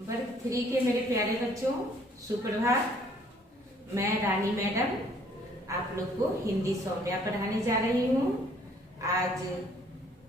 वर्ग 3 के मेरे प्यारे बच्चों, सुप्रभात। मैं रानी मैडम आप लोग को हिंदी सौम्या पढ़ाने जा रही हूँ। आज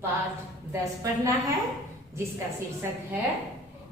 पाठ 10 पढ़ना है, जिसका शीर्षक है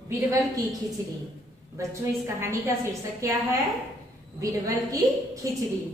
बीरबल की खिचड़ी। बच्चों, इस कहानी का शीर्षक क्या है? बीरबल की खिचड़ी।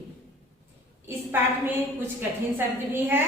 इस पाठ में कुछ कठिन शब्द भी है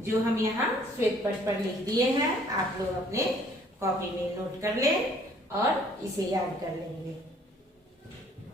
जो हम यहाँ श्वेत पट पर लिख दिए हैं। आप लोग अपने कॉपी में नोट कर लें और इसे याद कर लेंगे।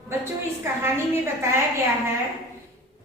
बच्चों, इस कहानी में बताया गया है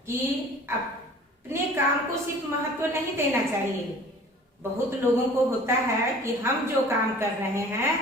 कि अपने काम को सिर्फ महत्व नहीं देना चाहिए। बहुत लोगों को होता है कि हम जो काम कर रहे हैं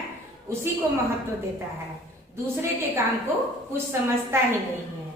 उसी को महत्व देता है, दूसरे के काम को कुछ समझता ही नहीं है।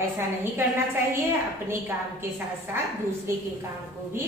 ऐसा नहीं करना चाहिए। अपने काम के साथ साथ दूसरे के काम को भी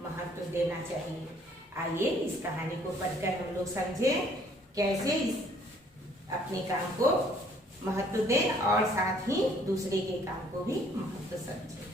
महत्व देना चाहिए। आइए इस कहानी को पढ़कर हम लोग समझें कैसे इस अपने काम को महत्व दें और साथ ही दूसरे के काम को भी महत्व समझें।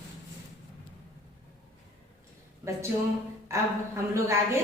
बच्चों, अब हम लोग आगे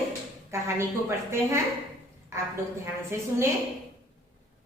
कहानी को पढ़ते हैं। आप लोग ध्यान से सुने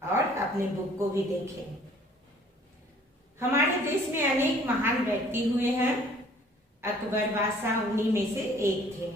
और अपने बुक को भी देखें। हमारे देश में अनेक महान व्यक्ति हुए हैं। अकबर बादशाह उन्हीं में से एक थे।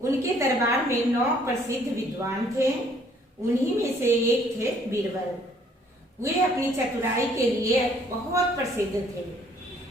उनके दरबार में 9 प्रसिद्ध विद्वान थे। उन्हीं में से एक थे बीरबल। वे अपनी चतुराई के लिए बहुत प्रसिद्ध थे।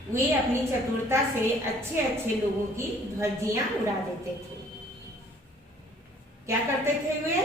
वे अपनी चतुरता से अच्छे अच्छे लोगों की धज्जियां उड़ा देते थे। क्या करते थे वे?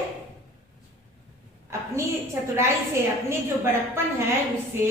अपनी चतुराई से, अपने जो बड़प्पन है उससे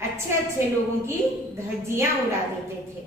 अच्छे अच्छे लोगों की धज्जियां उड़ा देते थे।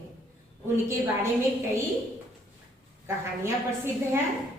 उनके बारे में कई कहानियां प्रसिद्ध हैं।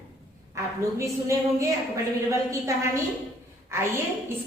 आप लोग भी सुने होंगे अकबर बीरबल की कहानी। आइए इस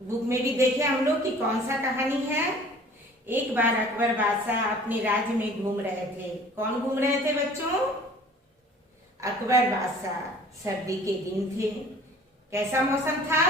बुक में भी देखें हम लोग कि कौन सा कहानी है। एक बार अकबर बादशाह अपने राज्य में घूम रहे थे। कौन घूम रहे थे बच्चों? अकबर बादशाह। सर्दी के दिन थे। कैसा मौसम था?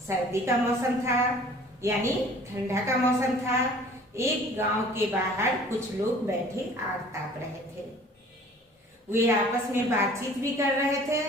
सर्दी का मौसम था, यानी ठंडा का मौसम था। एक गांव के बाहर कुछ लोग बैठे आग ताप रहे थे। वे आपस में बातचीत भी कर रहे थे।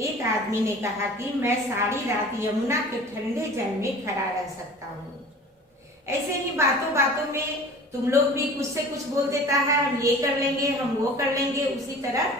एक आदमी ने कहा कि मैं सारी रात यमुना के ठंडे जल में खड़ा रह सकता हूँ। ऐसे ही बातों बातों में तुम लोग भी कुछ से कुछ बोल देता है, हम ये कर लेंगे, हम वो कर लेंगे। उसी तरह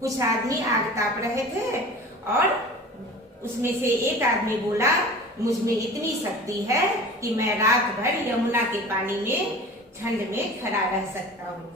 कुछ आदमी आग ताप रहे थे और उसमें से एक आदमी बोला, मुझ में इतनी शक्ति है कि मैं रात भर यमुना के पानी में ठंड में खड़ा रह सकता हूँ।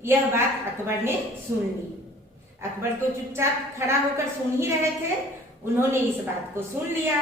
यह बात अकबर ने सुन ली। अकबर तो चुपचाप खड़ा होकर सुन ही रहे थे। उन्होंने इस बात को सुन लिया।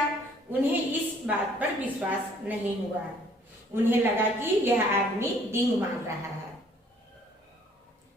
उन्हें इस बात पर विश्वास नहीं हुआ। उन्हें लगा कि यह आदमी डींग मार रहा है।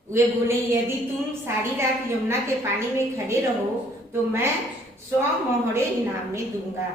वे बोले, यदि तुम सारी रात यमुना के पानी में खड़े रहो तो मैं 100 मोहरे इनाम में दूंगा।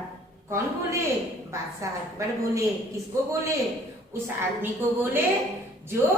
कौन बोले? बादशाह अकबर बोले। किसको बोले? उस आदमी को बोले जो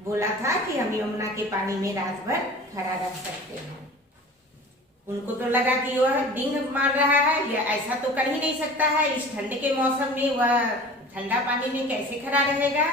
बोला था कि हम यमुना के पानी में रात भर खड़ा रह सकते हैं। उनको तो लगा कि वह डींग मार रहा है, या ऐसा तो कर ही नहीं सकता है। इस ठंड के मौसम में वह ठंडा पानी में कैसे खड़ा रहेगा।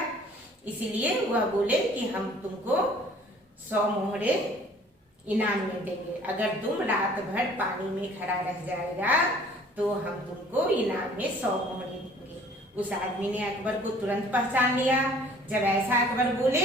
इसीलिए वह बोले कि हम तुमको 100 मोहरे इनाम में देंगे। अगर तुम रात भर पानी में खड़ा रह जाएगा तो हम तुमको इनाम में 100 मोहरे देंगे। उस आदमी ने अकबर को तुरंत पहचान लिया। जब ऐसा अकबर बोले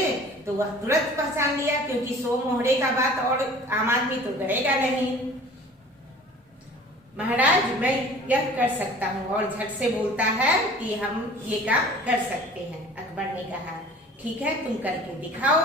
तो वह तुरंत पहचान लिया, क्योंकि 100 मोहरे का बात और आम आदमी तो करेगा नहीं। महाराज, मैं यह कर सकता हूँ, और झट से बोलता है कि हम ये काम कर सकते हैं। अकबर ने कहा, ठीक है, तुम करके दिखाओ।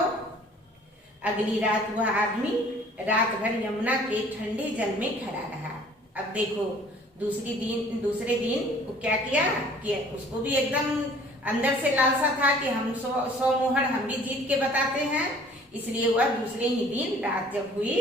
अगली रात वह आदमी रात भर यमुना के ठंडे जल में खड़ा रहा। अब देखो, दूसरे दिन वो क्या किया कि उसको भी एकदम अंदर से लालसा था कि हम 100 मोहर हम भी जीत के बताते हैं। इसलिए वह दूसरे ही दिन रात जब हुई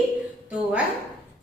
तो वह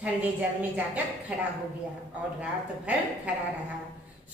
ठंडे जल में जाकर खड़ा हो गया और रात भर खड़ा रहा।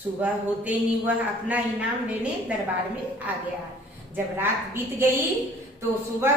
सुबह होते ही वह अपना इनाम लेने दरबार में आ गया। जब रात बीत गई तो सुबह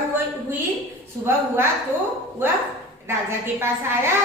हुआ तो वह राजा के पास आया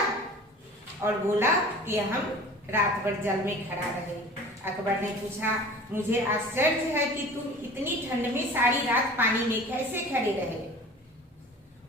और बोला कि हम रात भर जल में खड़ा रहे। अकबर ने पूछा, मुझे आश्चर्य है कि तुम इतनी ठंड में सारी रात पानी में कैसे खड़े रहे।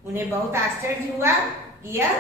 उन्हें बहुत आश्चर्य हुआ कि यह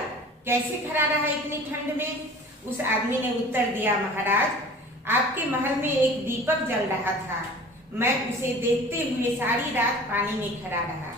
कैसे खड़ा रहा इतनी ठंड में। उस आदमी ने उत्तर दिया, महाराज, आपके महल में एक दीपक जल रहा था। मैं उसे देखते हुए सारी रात पानी में खड़ा रहा।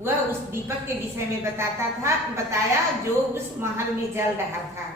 वह उस दीपक के विषय में बताया जो उस महल में जल रहा था,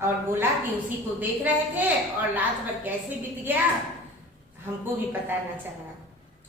और बोला कि उसी को देख रहे थे और रात भर कैसे बीत गया हमको भी पता न चला।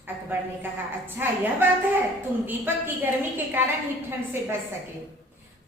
अकबर ने कहा, अच्छा यह बात है, तुम दीपक की गर्मी के कारण ही ठंड से बच सके।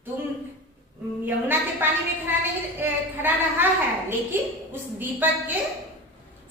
तुम यमुना के पानी में खड़ा रहा है, लेकिन उस दीपक के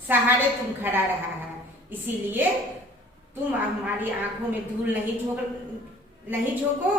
सहारे तुम खड़ा रहा है, इसीलिए तुम हमारी आंखों में धूल नहीं झोंको।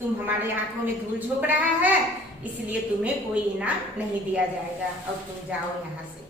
तुम हमारी आंखों में धूल झोंक रहा है, इसलिए तुम्हें कोई इनाम नहीं दिया जाएगा। अब तुम जाओ यहाँ से।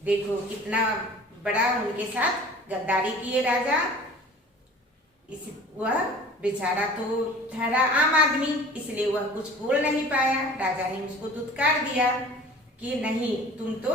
देखो कितना बड़ा उनके साथ गद्दारी किए राजा। वह बेचारा तो ठहरा आम आदमी, इसलिए वह कुछ बोल नहीं पाया। राजा ने उसको दुत्कार दिया कि नहीं, तुम तो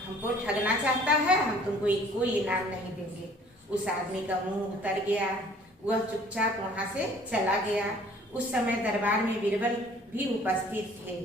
हमको ठगना चाहता है, हम तुमको कोई इनाम नहीं देंगे। उस आदमी का मुंह उतर गया, वह चुपचाप वहां से चला गया। उस समय दरबार में बीरबल भी उपस्थित थे।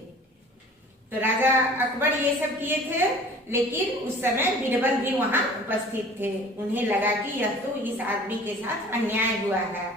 तो राजा अकबर ये सब किए थे, लेकिन उस समय बीरबल भी वहां उपस्थित थे। उन्हें लगा कि यह तो इस आदमी के साथ अन्याय हुआ है।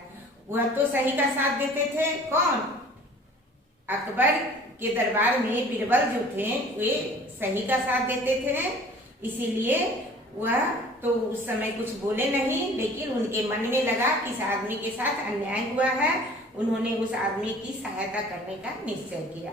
वह तो सही का साथ देते थे। कौन? अकबर के दरबार में बीरबल जो थे वे सही का साथ देते थे, इसीलिए वह तो उस समय कुछ बोले नहीं, लेकिन उनके मन में लगा कि इस आदमी के साथ अन्याय हुआ है। उन्होंने उस आदमी की सहायता करने का निश्चय किया।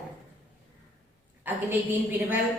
अगले दिन बीरबल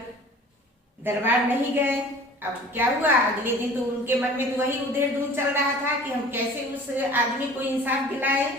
दरबार नहीं गए। अब क्या हुआ, अगले दिन तो उनके मन में तो वही उधेड़-धुन चल रहा था कि हम कैसे उस आदमी को इंसाफ दिलाए।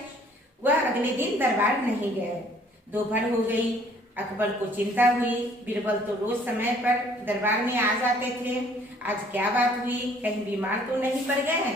वह अगले दिन दरबार नहीं गए। दोपहर हो गई, अकबर को चिंता हुई। बीरबल तो रोज समय पर दरबार में आ जाते थे, आज क्या बात हुई, कहीं बीमार तो नहीं पड़ गए?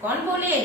कौन बोले?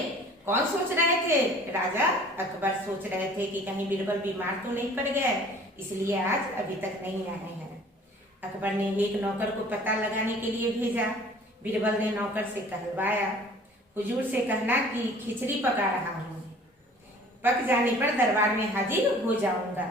कौन सोच रहे थे? राजा अकबर सोच रहे थे कि कहीं बीरबल बीमार तो नहीं पड़ गए, इसलिए आज अभी तक नहीं आए हैं। अकबर ने एक नौकर को पता लगाने के लिए भेजा। बीरबल ने नौकर से कहलवाया, हुजूर से कहना कि खिचड़ी पका रहा हूँ, पक जाने पर दरबार में हाजिर हो जाऊंगा।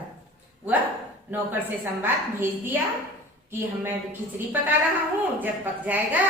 वह नौकर से संवाद भेज दिया कि मैं खिचड़ी पका रहा हूँ, जब पक जाएगा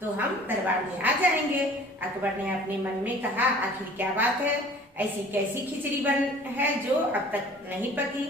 तो हम दरबार में आ जाएंगे। अकबर ने अपने मन में कहा, आखिर क्या बात है, ऐसी कैसी खिचड़ी बन है जो अब तक नहीं पकी,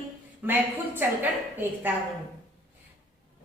मैं खुद चलकर देखता हूँ।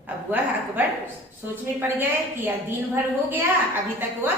अब वह अकबर सोच में पड़ गए कि यह दिन भर हो गया, अभी तक वह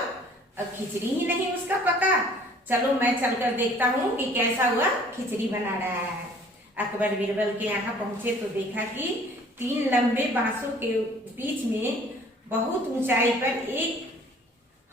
खिचड़ी ही नहीं उसका पका। चलो मैं चलकर देखता हूँ कि कैसा हुआ खिचड़ी बना रहा है। अकबर बीरबल के यहाँ पहुंचे तो देखा कि 3 लंबे बांसों के बीच में बहुत ऊंचाई पर एक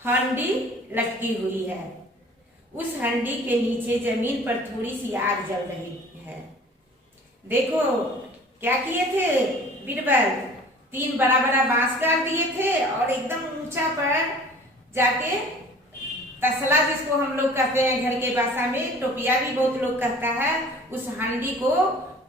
हांडी लटकी हुई है। उस हांडी के नीचे जमीन पर थोड़ी सी आग जल रही है। देखो क्या किए थे बीरबल, 3 बड़ा बड़ा बांस काट दिए थे और एकदम ऊंचा पर जाके तसला, जिसको हम लोग कहते हैं घर के भाषा में, टोपिया भी बहुत लोग कहता है, उस हांडी को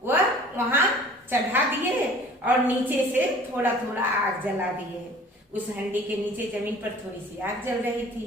वह वहां चढ़ा दिए और नीचे से थोड़ा थोड़ा आग जला दिए। उस हांडी के नीचे जमीन पर थोड़ी सी आग जल रही थी।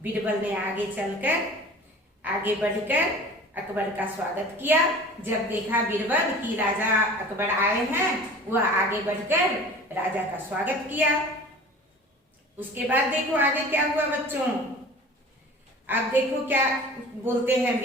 बीरबल ने आगे बढ़कर अकबर का स्वागत किया। जब देखा बीरबल कि राजा अकबर आए हैं, वह आगे बढ़कर राजा का स्वागत किया। उसके बाद देखो आगे क्या हुआ बच्चों। अब देखो क्या बोलते हैं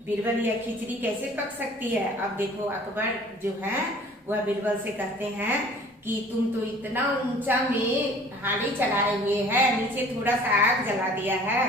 बीरबल, यह खिचड़ी कैसे पक सकती है। अब देखो अकबर जो है वह बीरबल से कहते हैं कि तुम तो इतना ऊंचा में हांडी चढ़ाए हुए है, नीचे थोड़ा सा आग जला दिया है,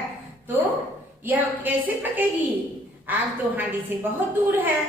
तो यह कैसे पकेगी, आग तो हांडी से बहुत दूर है।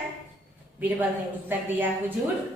बीरबल ने उत्तर दिया, हुजूर,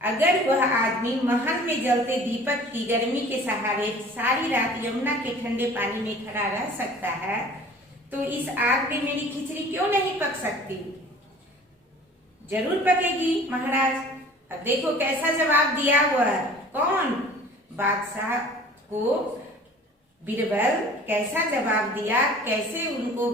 अगर वह आदमी महल में जलते दीपक की गर्मी के सहारे सारी रात यमुना के ठंडे पानी में खड़ा रह सकता है, तो इस आग में मेरी खिचड़ी क्यों नहीं पक सकती? जरूर पकेगी महाराज। अब देखो कैसा जवाब दिया हुआ। कौन? बादशाह को बीरबल कैसा जवाब दिया, कैसे उनको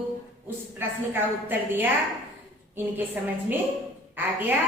उस प्रश्न का उत्तर दिया, इनके समझ में आ गया।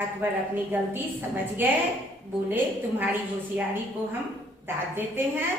अकबर अपनी गलती समझ गए, बोले तुम्हारी होशियारी को हम दाद देते हैं।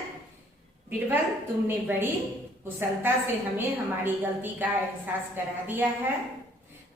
बीरबल, तुमने बड़ी कुशलता से हमें हमारी गलती का एहसास करा दिया है।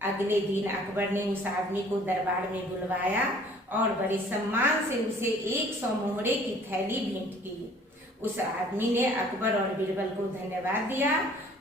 अगले दिन अकबर ने उस आदमी को दरबार में बुलवाया और बड़े सम्मान से उसे 100 मोहरे की थैली भेंट की। उस आदमी ने अकबर और बीरबल को धन्यवाद दिया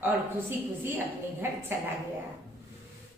और खुशी खुशी अपने घर चला गया।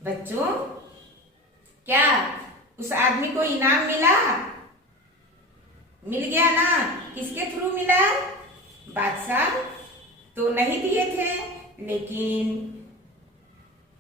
बच्चों, क्या उस आदमी को इनाम मिला? मिल गया ना? किसके थ्रू मिला? बादशाह तो नहीं दिए थे, लेकिन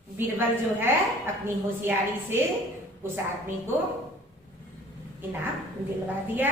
बीरबल जो है अपनी होशियारी से उस आदमी को इनाम दिलवा दिया।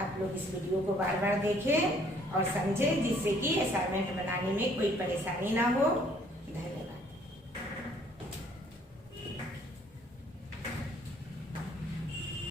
आप लोग इस वीडियो को बार बार देखें और समझें, जिससे कि असाइनमेंट बनाने में कोई परेशानी ना हो।